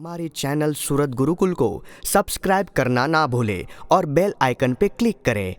हमारे चैनल सूरत गुरुकुल को सब्सक्राइब करना ना भूलें और बेल आइकन पे क्लिक करें।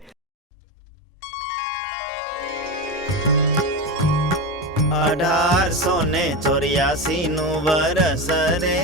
1884 નું વરસ રે,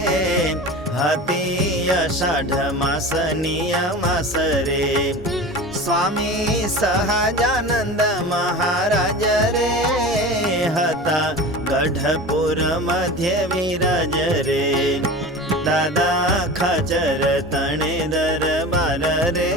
હતી અષાઢ માસની અમાસ રે। સ્વામી સહજાનંદ મહારાજ રે, હતા ગઢપુર મધ્ય વિરાજ રે। દાદા ખાચર તણે દરબાર રે,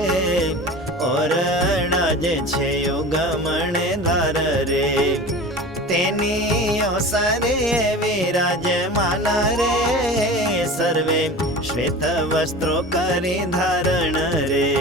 ઓરણ જે છે યુગમણે ધાર રે। તેની અવસરે વિરાજમાન રે, સર્વે શ્વેત વસ્ત્રો કરી ધારણ રે।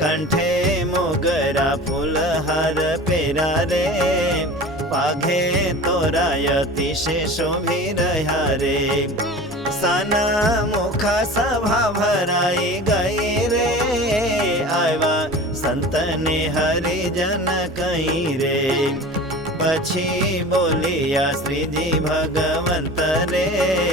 કંઠે મોગરા ફૂલહાર પહેરા રે, પાઘે તોરાય અતિશે શોભી રહ્યા રે। સન્મુખ સભા ભરાઈ ગઈ રે, આવ્યા સંતને હરિજન કહી રે। પછી બોલિયા શ્રીજી ભગવંત રે,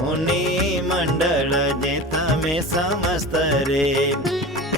મુનિ મંડળ જે તમે સમસ્ત રે।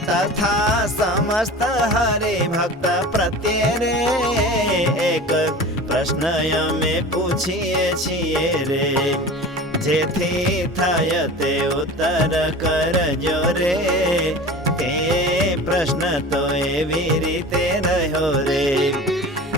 તથા સમસ્ત હરે ભક્ત પ્રત્યે રે, એક પ્રશ્ન અમે પૂછીએ છીએ રે। જેથી થાય તે ઉત્તર કરજો રે, તે પ્રશ્ન તો એવી રીતે રહ્યો રે।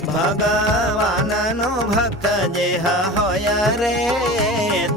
ભગવાનનો ભક્ત જે હોય રે,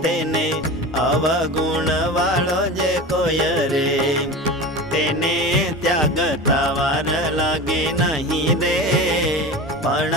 તેને અવગુણ વાળો જે કોઈ રે, તેને ત્યાગતા વાર લાગે નહીં રે। પણ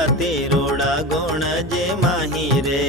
અતિ રૂડા ગુણ જે માહી રે,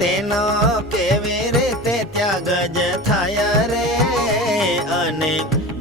તેનો કેવી રીતે ત્યાગ જ થાય રે। અને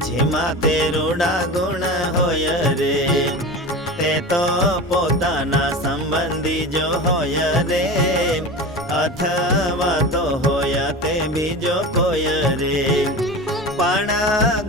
જેમાં તે રૂડા ગુણ હોય રે, તે તો પોતાના સંબંધી જો હોય રે, અથવા તો હોય તે બીજો કોઈ રે। પણ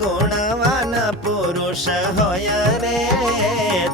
ગુણવાન પુરુષ હોય રે,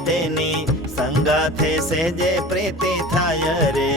તેની સંગાથે સહેજે પ્રીતિ થાય રે।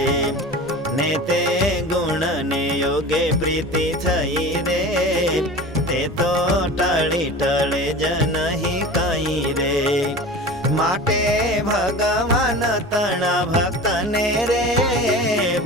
ને તે ગુણને યોગે પ્રીતિ થઈ રે, તે તો ટાળી ટળે જ નહીં કઈ રે। માટે ભગવાન તણા ભક્તને રે,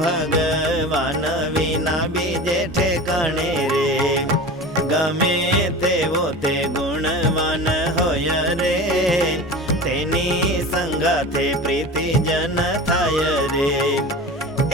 ભગવાન વિના બીજે ઠેકાણે રે। ગમે તેવો તે ગુણવાન હોય રે, તેની સંગાથે પ્રીતિ જન થાય રે।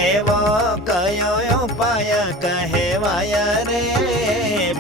એવો કયો ઉપાય કહેવાય રે,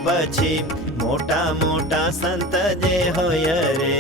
પછી મોટા મોટા સંત જે હોય રે।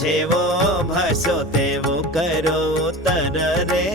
જેવો ભાષો તેવું કરો ઉત્તર રે,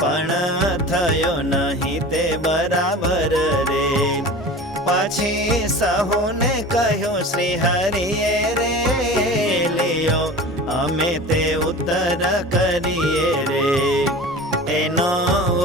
પણ થયો નહીં તે બરાબર રે। પછી સહુને કહ્યું શ્રી હરિએ રે, લ્યો અમે તે ઉત્તર કરીએ રે। એનો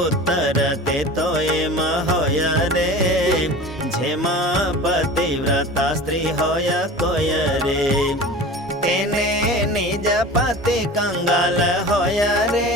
ઉત્તર તે તો એમ હોય રે, જેમાં પતિવ્રતા સ્ત્રી હોય કોઈ રે। તેને નિજ પતિ કંગાલ હોય રે,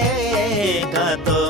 કાં તો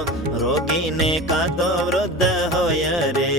રોગીને કાં તો વૃદ્ધ હોય રે।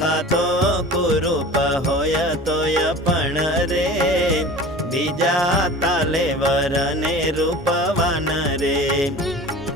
કાં તો કુરૂપ હોય તોય પણ રે, બીજા તાલે વરને રૂપવાન રે।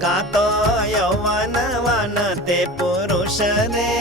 કાં તો યૌવનવાન તે પુરુષ રે,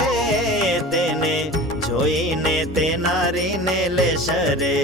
તેને જોઈને તે નારીને લેશ રે।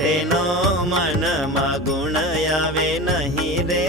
તેનો મનમાં ગુણ આવે નહીં રે,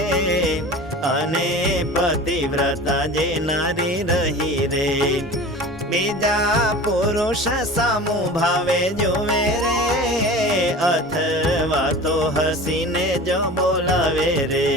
અને પતિવ્રતા જે નારી રહી રે। બીજા પુરુષ સામુ ભાવે જોવે રે, અથવા તો હસીને જો બોલાવે રે,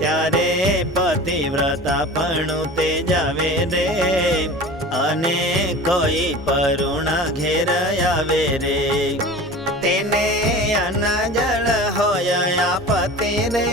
ત્યારે પતિવ્રતા પણ તે જાવે રે, અને કોઈ પરુણા ઘેર આવે રે। તેને અન્ન જળ હોય આપતે રે,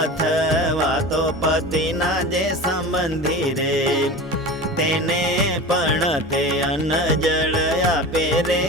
અથવા તો પતિના જે સંબંધી રે, તેને પણ તે અન્ન જળ આપે રે।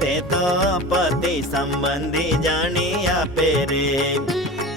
તે તો પતિ સંબંધી જાણી આપે રે।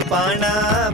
પણ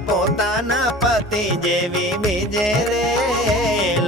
પોતાના પતિ જેવી બીજે રે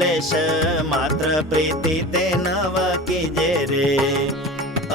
લેશ માત્ર પ્રીતિ તે નવ કીજે રે.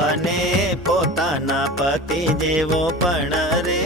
અને પોતાના પતિ જેવો પણ રે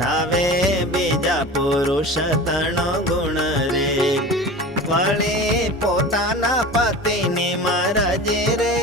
નાવે બીજા પુરુષ તણો ગુણ રે. વળી પોતાના પતિની મરજી રે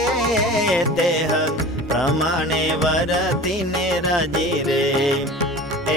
દેહ પ્રમાણે વરતીને રાજી રે.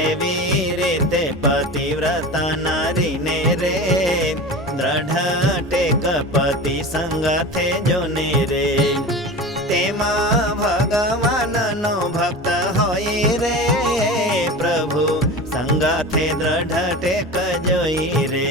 એવી રીતે પતિવ્રતા નારીને રે દ્રઢ ટેક પતિ સંગાથે જોને રે. તેમાં ભગવાનનો ભક્ત હોય રે પ્રભુ સંગાથે દ્રઢ ટેક જોઈ રે.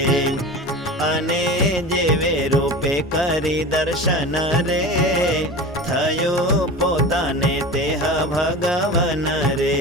અને જેવે રૂપે કરી દર્શન રે થયું પોતાને તેહ ભગવાન રે.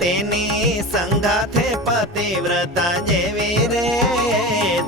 તેની સંગાથે પતિવ્રતા જેવી રે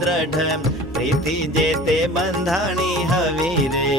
દ્રઢ પ્રીતિ જે તે બંધાણી હવી રે.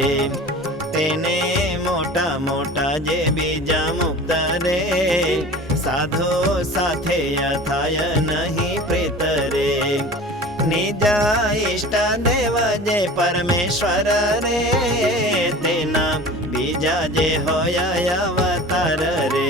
તેને મોટા મોટા જે બીજા મુક્ત રે સાધુ સાથે અથાય નહીં પ્રીત રે. નિજ ઈષ્ટ દેવ જે પરમેશ્વર રે તેના બીજા જે હોય અવતાર રે.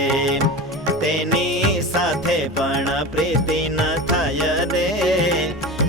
તેની સાથે પણ પ્રીતિ ન થાય રે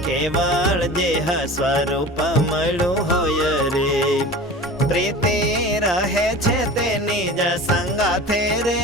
કેવળ જેહ સ્વરૂપ મળ્યું હોય રે. પ્રીતિ રહે છે તેની જ સંગાથે રે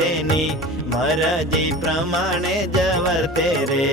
તેની મરજી પ્રમાણે જ વર્તે રે.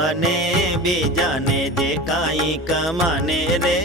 અને બીજાને જે કાંઈ કમાને રે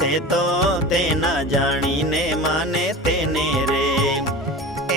તે તો તેના જાણીને માને તેને રે.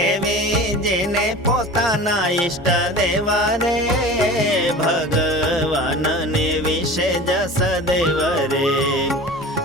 એવી જેને પોતાના ઈષ્ટ દેવા રે ભગવાનને વિશે જસ દેવ રે.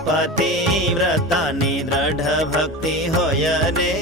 પતિવ્રતાની દ્રઢ ભક્તિ હોય રે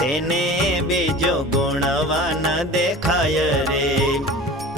તેને બીજો ગુણવાન દેખાય રે.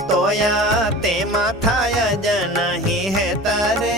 તોયા તેમાં થાય જ નહીં હે તારે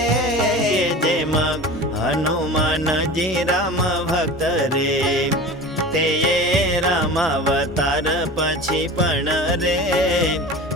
જેમાં હનુમાનજી રામ ભક્ત રે. તે રામાવતાર પછી પણ રે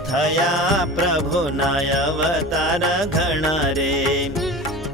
થયા પ્રભુના અવતાર ઘણા રે.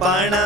પણ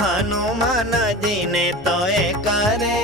હનુમાનજીને તો એ કરે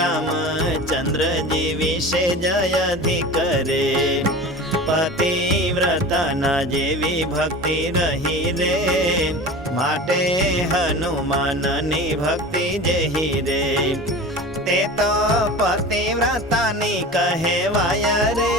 રામચંદ્રજી વિશે જય અધિક રે. પતિવ્રતાના જેવી ભક્તિ રહી રે માટે હનુમાનની ભક્તિ જેહી રે. તે તો પતિવ્રતાની કહેવાય રે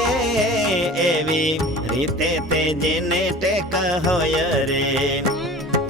એવી રીતે તે જેને ટેક હોય રે.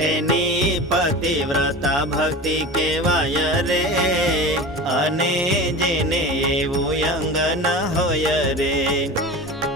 એની પતિવ્રતા ભક્તિ કહેવાય રે અને જેને એવું અંગ ન હોય રે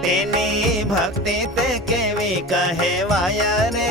તેની ભક્તિ તે કેવી કહેવાય રે.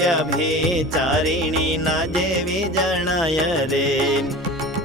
વ્યભિચારિણી ના જેવી જણાય રે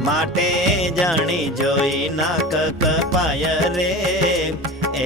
માટે જાણી જોઈ નાક કપાય રે.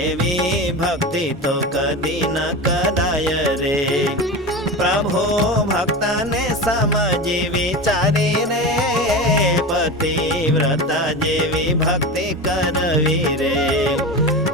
એવી ભક્તિ તો કદી ન કરાય રે. પ્રભુ ભક્તને સમજી વિચારી રે પતિવ્રતા જેવી ભક્તિ કરવી રે.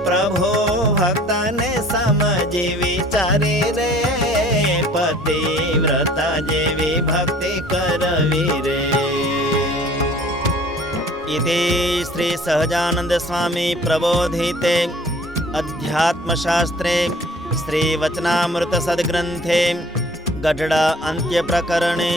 પ્રભુ ભક્તને સમજી વિચારી રે પતિવ્રતા જેવી ભક્તિ કરવી રે. इति श्री सहजानंद स्वामी प्रबोधिते अध्यात्मशास्त्रे श्री वचनामृत सद्ग्रंथे गढ़ड़ा अंत्य प्रकरणे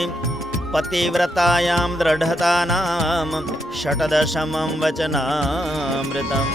पतिव्रतायां दृढ़तानां षट्दशमं वचनामृतम्.